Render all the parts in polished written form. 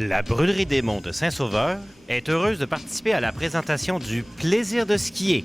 La Brûlerie des Monts de Saint-Sauveur est heureuse de participer à la présentation du Plaisir de skier.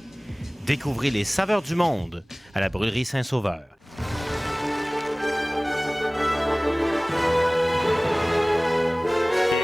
Découvrez les saveurs du monde à la Brûlerie Saint-Sauveur. Et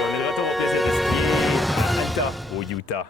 on est de retour au Plaisir de skier à Alta, au Utah.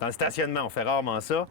Dans le stationnement, on fait rarement ça.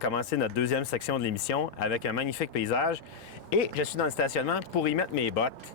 Commencer notre deuxième section de l'émission avec un magnifique paysage. Et je suis dans le stationnement pour y mettre mes bottes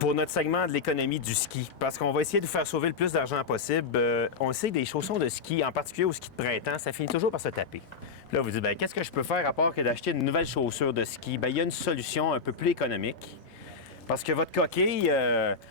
pour notre segment de l'économie du ski. Parce qu'on va essayer de faire sauver le plus d'argent possible. On sait que des chaussons de ski, en particulier au ski de printemps, ça finit toujours par se taper. Puis là, vous dites, bien, qu'est-ce que je peux faire à part que d'acheter une nouvelle chaussure de ski? Bien, il y a une solution un peu plus économique. Parce que votre coquille,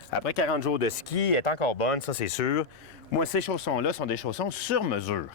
après 40 jours de ski, est encore bonne, ça c'est sûr. Moi, ces chaussons-là sont des chaussons sur mesure.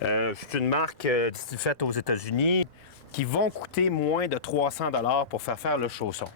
C'est une marque faite aux États-Unis qui vont coûter moins de 300 $ pour faire le chausson.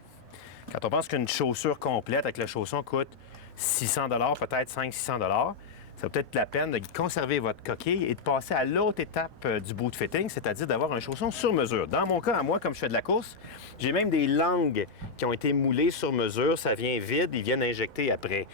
Quand on pense qu'une chaussure complète avec le chausson coûte 600 $, peut-être 500-600 $, ça vaut peut-être la peine de conserver votre coquille et de passer à l'autre étape du boot fitting, c'est-à-dire d'avoir un chausson sur mesure. Dans mon cas, à moi, comme je fais de la course, j'ai même des langues qui ont été moulées sur mesure. Ça vient vide, ils viennent injecter après.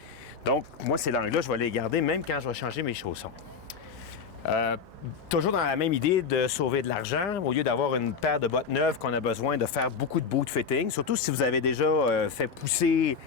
Donc, moi, ces langues-là, je vais les garder même quand je vais changer mes chaussons. Toujours dans la même idée de sauver de l'argent, au lieu d'avoir une paire de bottes neuves qu'on a besoin de faire beaucoup de boot fitting, surtout si vous avez déjà fait pousser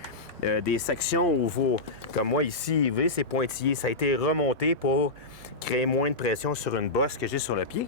des sections où comme moi ici, vous voyez, c'est pointillé, ça a été remonté pour créer moins de pression sur une bosse que j'ai sur le pied.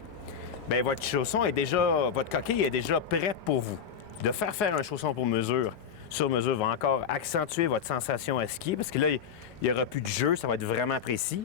Bien, votre coquille est déjà prête pour vous. De faire un chausson sur mesure va encore accentuer votre sensation à skier parce que là, il n'y aura plus de jeu, ça va être vraiment précis.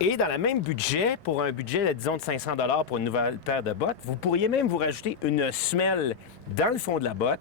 Et dans le même budget, pour un budget, disons, de 500 $ pour une nouvelle paire de bottes, vous pourriez même vous rajouter une semelle dans le fond de la botte,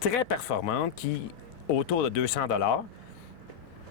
très performante, qui autour de 200 $.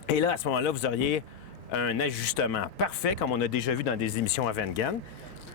Et là, à ce moment-là, vous auriez un ajustement parfait, comme on a déjà vu dans des émissions à Vengan,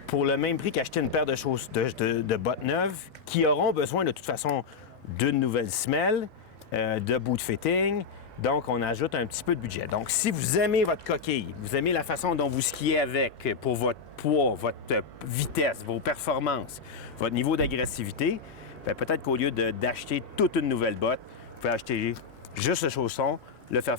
pour le même prix qu'acheter une paire de bottes neuves, qui auront besoin de toute façon d'une nouvelle semelle, de boot fitting. Donc, on ajoute un petit peu de budget. Donc, si vous aimez votre coquille, vous aimez la façon dont vous skiez avec pour votre poids, votre vitesse, vos performances, votre niveau d'agressivité, bien, peut-être qu'au lieu d'acheter toute une nouvelle botte, vous pouvez acheter juste le chausson, le faire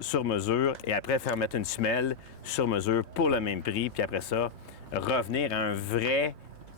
sur mesure et après faire mettre une semelle sur mesure pour le même prix. Puis après ça, revenir à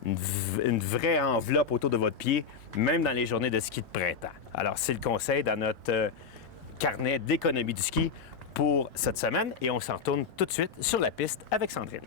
une vraie enveloppe autour de votre pied, même dans les journées de ski de printemps. Alors, c'est le conseil dans notre carnet d'économie du ski pour cette semaine et on s'en retourne tout de suite sur la piste avec Sandrine.